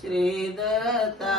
श्री दत्ता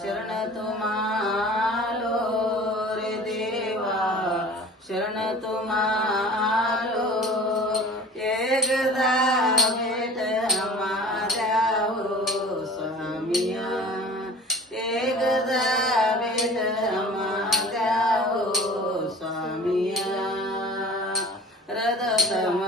शरण तुम्हालो रे देवा शरण तुम्हालो एकदा भेट माझ्या हो स्वामिया एकदा भेट माझ्या हो स्वामिया रदतम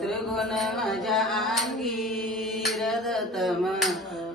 त्रिगुण माझ्या अंगी रदतम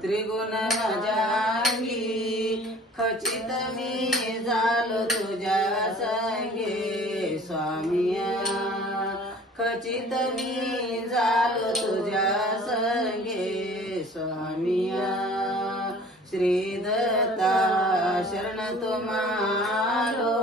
त्रिगुण माझ्या अंगी खचित मी झालो तुझ्या संगे स्वामिया खचित मी झालो तुझ्या संगे स्वामिया श्री दत्ता शरण तुम्हालो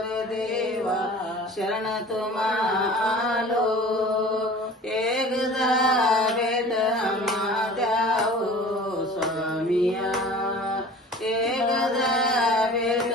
रे देवा शरण तुम्हालो एकदा भेट माझ्या हो स्वामिया एकदा भेट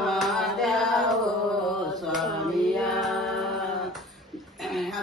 माझ्या हो स्वामिया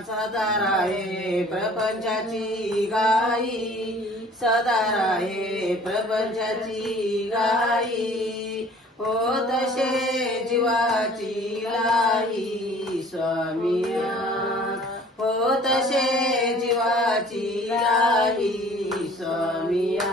सदा राहे प्रपंचाची गाई सदा राहे प्रपंचाची गाई हो तसे जीवाची लाई स्वामिया हो तसे जीवाची लाई स्वामिया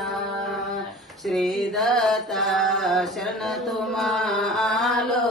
श्री दत्ता शरण तुम्हालो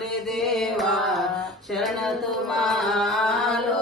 रे देवा शरण तुम्हालो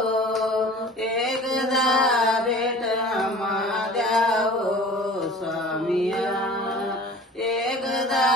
एकदा भेट माझ्या हो स्वामिया एकदा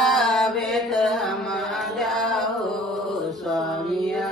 भेट माझ्या हो स्वामिया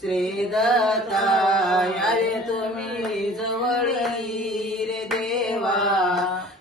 श्री दत्ता यावे तुम्ही जवळी रे देवा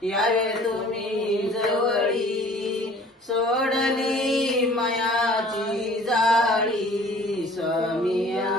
यावे तुम्ही जवळी सोडली मायाची जाळी स्वामिया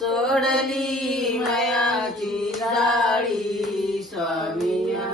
सोडली मायाची जाळी स्वामिया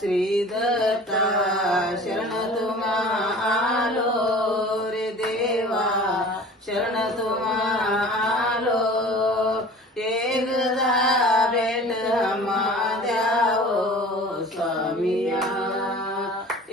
श्री दत्ता शरण तुम्हालो रे देवा शरण तुम्हालो एकदा भेट माझ्या हो स्वामिया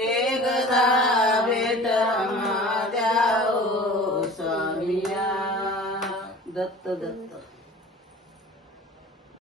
एकदा भेट माझ्या हो स्वामिया दत्त दत्त